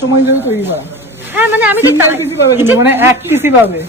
Customise ভাবে তৈরি করা। হ্যাঁ মানে আমি তো সিঙ্গেল পিসই পাবে কিন্তু, মানে এক পিসই পাবে,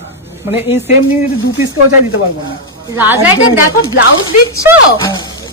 মানে এই সেম নিয়ে যদি 2 পিস কেউ চাই দিতে পারবো না। রাজা এটা দেখো ব্লাউজ দিচ্ছ,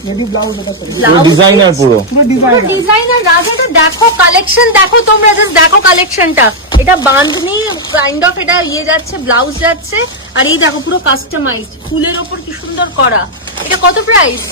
রেডি ব্লাউজ এটা করে ডিজাইনার পুরো পুরো ডিজাইন। ডিজাইনার রাজাটা দেখো, কালেকশন দেখো তোমরা, জাস্ট দেখো কালেকশনটা। এটা বাঁধনি কাইন্ড অফ, এটা ইয়ে যাচ্ছে, ব্লাউজ যাচ্ছে, আর এই দেখো পুরো কাস্টমাইজড ফুলের ওপর কি সুন্দর করা। এটা কত প্রাইস?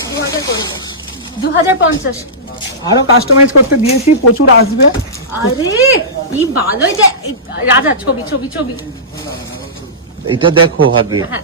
2050। আরো কাস্টমাইজ করতে দিয়েছি, প্রচুর আসবে। আরে কি ভালোই যে রাজা, ছবি ছবি ছবি। এটা দেখো আগে। হ্যাঁ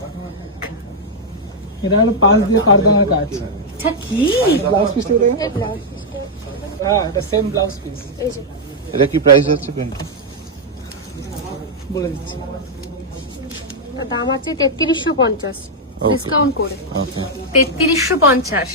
এটা হলো পাঁচ দিয়ে কারদানার কাজ। আচ্ছা কি ব্লাউজ পিসটা দেখো, হ্যাঁ এটা সেম ব্লাউজ পিস। এটা কি প্রাইস যাচ্ছে কিন্তু? বলে দিচ্ছি, দাম আছে 3350 ডিসকাউন্ট করে। ওকে 3350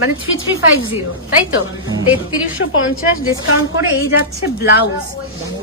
মানে 3350, তাই তো? 3350 ডিসকাউন্ট করে এই যাচ্ছে ব্লাউজ,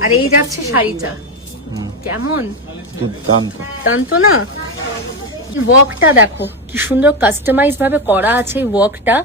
আর এই যাচ্ছে শাড়িটা। কেমন দুর্দান্ত। টানতো না? ওয়ার্কটা দেখো কি সুন্দর কাস্টমাইজ ভাবে করা আছে এই ওয়ার্কটা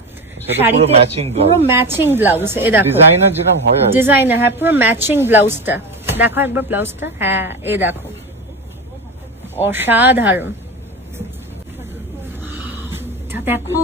শাড়িতে, পুরো ম্যাচিং ব্লাউজ। এ দেখো ডিজাইনার যেরকম হয় আর ডিজাইনার, হ্যাঁ পুরো ম্যাচিং ব্লাউজটা দেখো একবার, ব্লাউজটা হ্যাঁ এই দেখো অসাধারণ। এটা দেখো,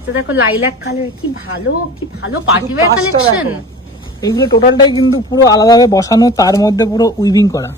এটা দেখো লাইলাক কালার, কি ভালো কি ভালো পার্টি ওয়্যার কাজটা কালেকশন। দেখো। এইগুলো টোটালটাই কিন্তু পুরো আলাদাভাবে বসানো, তার মধ্যে পুরো উইভিং করা।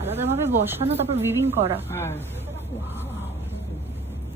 আলাদা ভাবে বসানো, তারপর উইভিং করা। হ্যাঁ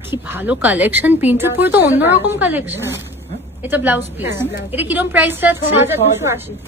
কি ভালো কালেকশন, পিন্টু পুরো তো অন্যরকম কালেকশন। এটা ব্লাউজ পিস, এটা কিরকম প্রাইস যাচ্ছে?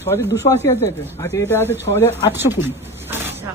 6280 আছে এটা। আচ্ছা এটা আছে 6820। আচ্ছা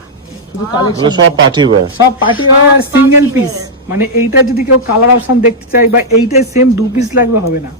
শুধু কালেকশন সব পার্টি ওয়্যার। সব পার্টি ওয়্যার সিঙ্গেল পিস, মানে এইটা যদি কেউ কালার অপশন দেখতে চাই বা এইটাই সেম 2 পিস লাগবে হবে না,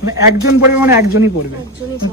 মানে একজন পড়বে মানে একজনই পড়বে।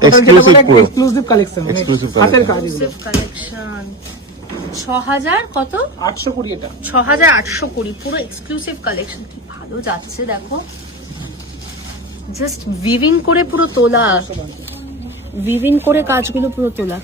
এক্সক্লুসিভ কালেকশন, হাতের কাজ এগুলো। কালেকশন 6000 কত? 820 এটা। 6820 পুরো এক্সক্লুসিভ কালেকশন। কি ভালো যাচ্ছে দেখো, জাস্ট উইভিং করে পুরো তোলা, উইভিং করে কাজগুলো পুরো তোলা।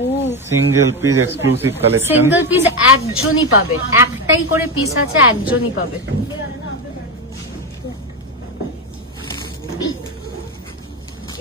ও single piece exclusive collection. Single piece একজনই পাবে, একটাই করে পিস আছে, একজনই পাবে।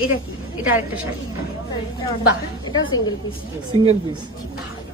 এটা কি? এটা আরেকটা শাড়ি, বাহ এটাও সিঙ্গেল পিস। সিঙ্গেল পিস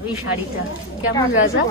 এই শাড়িটা কেমন রাজা?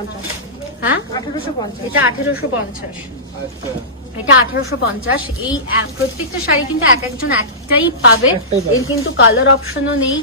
হ্যাঁ 1850। এটা 1850। এটা 1850। এই প্রত্যেকটা শাড়ি কিন্তু এক একজন একটাই পাবে, একটাই পাবে। এর কিন্তু কালার অপশনও নেই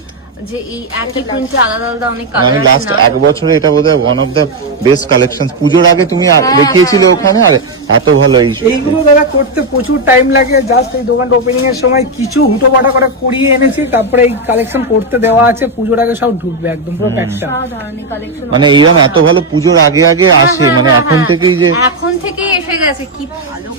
যে এই একই প্রিন্টে আলাদা আলাদা অনেক আমি কালার লাস্ট এক বছরে এটা বোধহয় one of the best collection. পুজোর আগে তুমি দেখিয়েছিলে ওখানে, আর এত ভালো এইগুলো দাদা করতে প্রচুর টাইম লাগে। জাস্ট এই দোকানটা ওপেনিং এর সময় কিছু হুটোপাটা করে করিয়ে এনেছি, তারপরে এই কালেকশন করতে দেওয়া আছে। পুজোর আগে সব ঢুকবে একদম পুরো প্যাকটা। সাধারণ কালেকশন, মানে এইরকম এত ভালো পুজোর আগে আগে আসে, মানে এখন থেকেই যে এখন থেকেই এসে গেছে। কি ভালো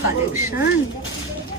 কালেকশন।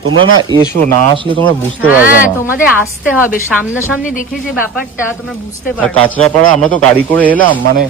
তোমরা না এসো, না আসলে তোমরা বুঝতে পারবে হ্যাঁ না। তোমাদের আসতে হবে, সামনাসামনি দেখে যে ব্যাপারটা তোমরা বুঝতে আর পারবে। কাঁচরাপাড়া আমরা তো গাড়ি করে এলাম, মানে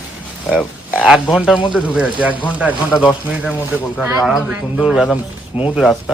1 ঘন্টার মধ্যে ঢুকে যাচ্ছে। 1 ঘন্টা 10 মিনিটের মধ্যে কলকাতা একদম, আরামসে একদম, সুন্দর একদম স্মুথ রাস্তা,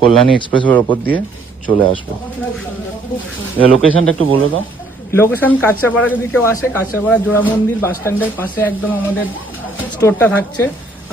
কল্যাণী এক্সপ্রেসওয়ের ওপর দিয়ে চলে আসবো। লোকেশনটা একটু বলে দাও। লোকেশন কাঁচরাপাড়া, যদি কেউ আসে কাঁচরাপাড়া জোড়া মন্দির বাস স্ট্যান্ডের পাশে একদম আমাদের স্টোরটা থাকছে।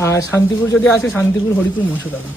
আর শান্তিপুর যদি আসে, শান্তিপুর হরিপুর মসুদাবা।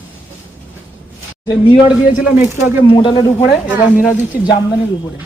যে মিরর দিয়েছিলাম একটু আগে মডেলের উপরে, এবার মিরর দিচ্ছি জামদানির উপরে,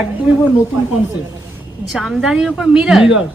একদমই পুরো নতুন কনসেপ্ট। জামদানির উপর মিরর, মিরর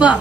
বাহ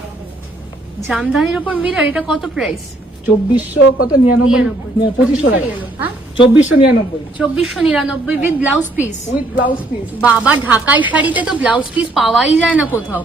জামদানির উপর মিরর। এটা কত প্রাইস? 2400 কত 99 2500 টাকা। হ্যাঁ 2499 2499 with blouse piece. With blouse piece. বাবা ঢাকাই শাড়িতে তো ব্লাউজ পিস পাওয়াই যায় না কোথাও,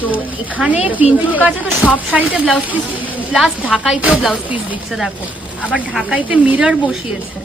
তো এখানে পিন্টুর কাছে তো সব শাড়িতে ব্লাউজ পিস, প্লাস ঢাকাইতেও ব্লাউজ পিস দিচ্ছে। দেখো আবার ঢাকাইতে মিরর বসিয়েছে,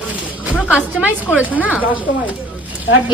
পুরো কাস্টমাইজ করেছে না। কাস্টমাইজ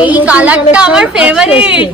এই কালারটা আমার favourite,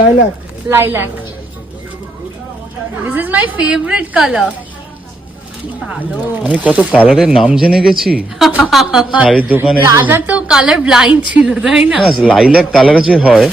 lilac. Lilac, this is my favourite colour. ভালো, আমি কত কালারের নাম জেনে গেছি শাড়ির দোকানে। রাজা তো কালার ব্লাইন্ড ছিল তাই না? লাইলাক কালার যে হয়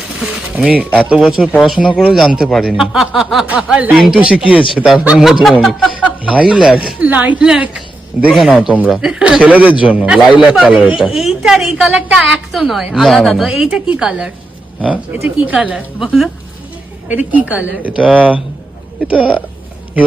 আমি এত বছর পড়াশোনা করেও জানতে পারিনি। পিন্টু শিখিয়েছে, তারপর মধুমণি। লাইলাক, লাইলাক দেখে নাও তোমরা, ছেলেদের জন্য লাইলাক কালার এটা। এইটার এই কালারটা এক তো নয়, না, আলাদা না, তো। না। এইটা কি কালার? হ্যাঁ এটা কি কালার বলো? এটা কি কালার? এটা এটা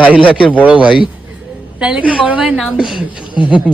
লাইলাকের বড় ভাই। লাইলাকের বড় ভাইয়ের নাম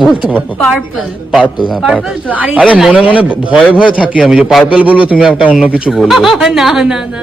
বলতে পারবো পার্পল। পার্পল, হ্যাঁ Purple পার্পল। তো, আর এইটা আরে মনে lilac। মনে ভয়ে ভয়ে থাকি আমি যে পার্পল বলবো, তুমি একটা অন্য কিছু বলবে। না না না না,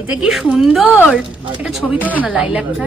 এটা কি সুন্দর, এটা ছবি তোলো না লাইলাকটা।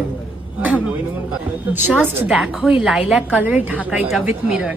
জাস্ট দেখো এই লাইলাক কালারের ঢাকাইটা উইথ মিরর,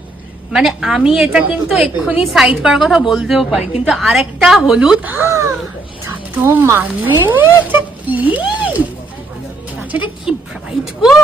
মানে আমি এটা কিন্তু এক্ষুনি সাইড করার কথা বলতেও পারি, কিন্তু আরেকটা হলুদ তো মানে এটা কি, আচ্ছা এটা কি ব্রাইট গো,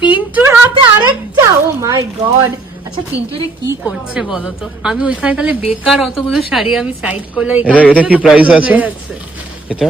পিন্টুর হাতে আরেকটা, ও মাই গড। আচ্ছা পিন্টু এটা কি করছে বলো তো, আমি ওইখানে তাহলে বেকার অতগুলো শাড়ি আমি সাইড করলে এটা কি price আছে? এটা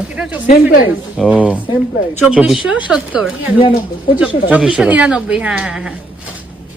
সেম প্রাইস, ও সেম প্রাইস, 2470, 99, 2499, হ্যাঁ হ্যাঁ হ্যাঁ।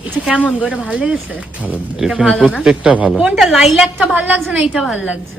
এটা কেমন গো, এটা ভালো লেগেছে? ভালো, এটা definitely, ভালো না? প্রত্যেকটা ভালো। কোনটা, লাইলাকটা ভালো লাগছে না এটা ভালো লাগছে?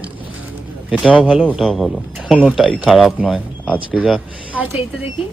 এটাও ভালো, ওটাও ভালো, কোনোটাই খারাপ নয় আজকে যা। আচ্ছা এটা দেখি,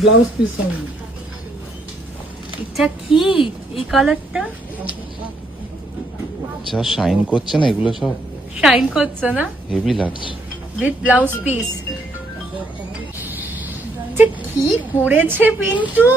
ব্লাউজ পিস সঙ্গে। এটা কি এই কালারটা যা শাইন করছে না এগুলো সব, শাইন করছে না, হেভি লাগছে। With blouse piece. কি করেছে পিন্টু,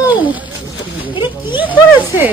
এটা কি করেছে,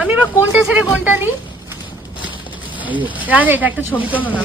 আমি এবার কোনটা ছেড়ে কোনটা নিই? রাজা এটা একটা ছবি তোলো না,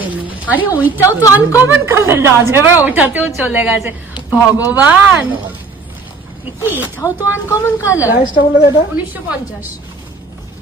আরে ওইটাও তো আনকমন কালার, রাজা এবার ওটাতেও চলে গেছে, ভগবান কি এটাও তো আনকমন কালার। প্রাইসটা বলে দে এটা। 1950।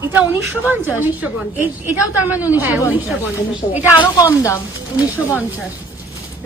এটা 1950, 1950 এটাও তার মানে 1950, এটা আরো কম দাম 1950।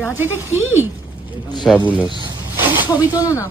রাজা এটা কি, ফ্যাবুলাস। এটা ছবি তোলো না,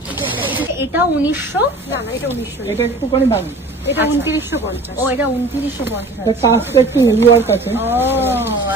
এটা 1900, না না, এটা 1900। এটা একটুখানি দামি, এটা 2950। ও এটা 2950। এটা কাজটা একটু হেভি ওয়ার্ক আছে, ও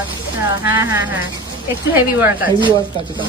আচ্ছা, হ্যাঁ হ্যাঁ হ্যাঁ, একটু হেভি ওয়ার্ক আছে, হেভি ওয়ার্ক আছে কাজটা।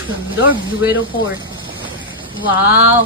সুন্দর ব্লু এর ওপর। ওয়াও,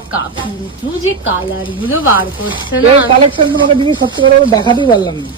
কিন্তু যে কালার গুলো বার করছে না, এই কালেকশন তোমাকে দিকে সত্যি করে দেখাতেই পারলাম না।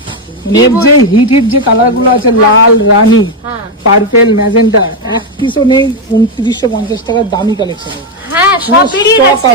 নেট যে হিট যে কালার গুলো আছে, লাল, রানী, হ্যাঁ পার্পেল, ম্যাজেন্টা, এক পিসও নেই 2950 টাকার দামি কালেকশন। হ্যাঁ সব বেরিয়ে গেছে,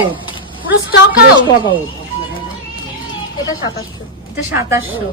পুরো স্টক আউট। Stock out. এটা 2700। এটা 2700,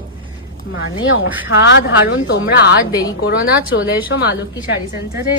মানে অসাধারণ। তোমরা আর দেরি করো না, চলে এসো মা লক্ষ্মী শাড়ি সেন্টারে,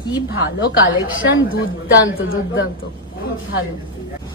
কি ভালো কালেকশন, দুর্দান্ত দুর্দান্ত, খুব ভালো।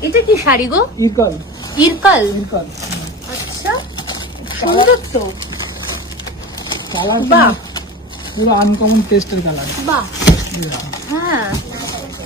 এটা কি শাড়ি গো, ইরকল, ইরকাল? ইরকল আচ্ছা সুন্দর তো, কালার বাহ পুরো আনকমন টেস্টের কালার। বাহ, হ্যাঁ।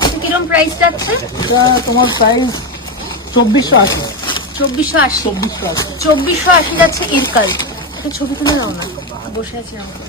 এটা কিরম প্রাইস যাচ্ছে? এটা তোমার প্রাইস 2480, 2480, 2480। 2480 যাচ্ছে ইরকাল। একটা ছবি তুলে দাও না, বসে আছি আমরা।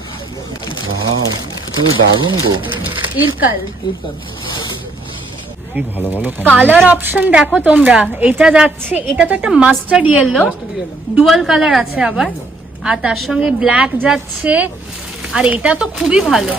ওয়াও, এটা তো দারুণ গো। ইরকাল ইরকল কি ভালো ভালো কালার অপশন দেখো তোমরা, এটা যাচ্ছে, এটা তো একটা মাস্টার্ড ইয়েলো, ডুয়াল কালার আছে আবার, আর তার সঙ্গে ব্ল্যাক যাচ্ছে, আর এটা তো খুবই ভালো,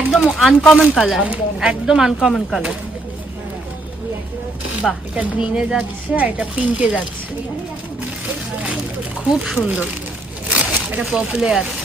একদম আনকমন কালার, একদম আনকমন কালার। বাহ, এটা গ্রিনে যাচ্ছে আর এটা পিঙ্কে যাচ্ছে, খুব সুন্দর। এটা পার্পলে আছে,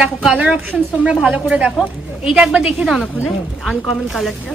দেখো কালার অপশন তোমরা ভালো করে দেখো। এইটা একবার দেখে দাও না খুলে, আনকমন কালারটা।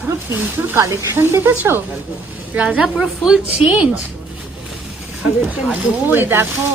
পুরো পিন্টুর কালেকশন দেখেছো রাজা, পুরো ফুল চেঞ্জ। ওই দেখো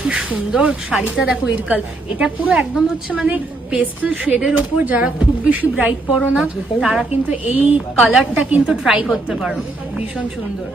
কি সুন্দর শাড়িটা, দেখো ইরকাল, এটা পুরো একদম হচ্ছে মানে পেস্টেল শেডের ওপর যারা খুব বেশি ব্রাইট পরো না, তারা কিন্তু এই কালারটা কিন্তু ট্রাই করতে পারো, ভীষণ সুন্দর।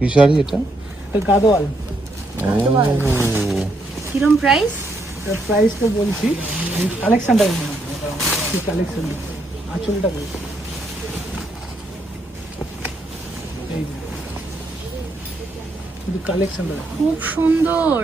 কি শাড়ি এটা? এটা গাদোয়াল। ও কিরম প্রাইস? এর প্রাইসটা বলছি, কালেকশনটা বলছি, কি কালেকশন, আঁচলটা বলছি। এই যে, শুধু কালেকশনটা খুব সুন্দর,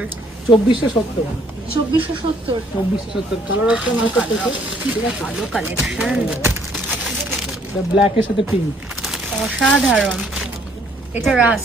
2470, 2470, 2470 কালার অপশন আছে থেকে। কি ভালো কালেকশন, এটা ব্ল্যাকের সাথে পিঙ্ক। অসাধারণ। এটা রাস,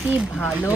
কি ভালো।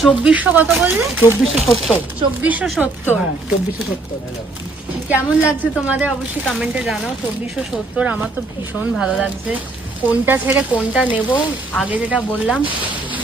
2400 কত বললে? 2470, 2470। হ্যাঁ 2470। কেমন লাগছে তোমাদের অবশ্যই কমেন্টে জানাও। 2470 আমার তো ভীষণ ভালো লাগছে, কোনটা ছেড়ে কোনটা নেব, আগে যেটা বললাম।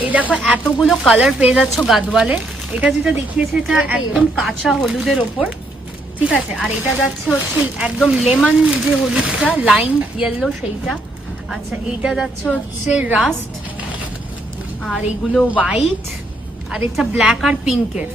এই দেখো এতগুলো কালার পেয়ে যাচ্ছ গাদওয়ালে। এটা যেটা দেখিয়েছে এটা একদম কাঁচা হলুদের ওপর, ঠিক আছে, আর এটা যাচ্ছে হচ্ছে একদম লেমন যে হলুদটা, লাইম ইয়েলো সেইটা। আচ্ছা এইটা যাচ্ছে হচ্ছে রাস্ট, আর এগুলো হোয়াইট, আর এটা ব্ল্যাক আর পিঙ্কের।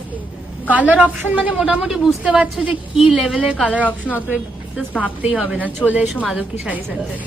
কালার অপশন মানে মোটামুটি বুঝতে পারছো যে কি লেভেলের কালার অপশন, অতএব জাস্ট ভাবতেই হবে না, চলে এসো মাধবী শাড়ি সেন্টারে।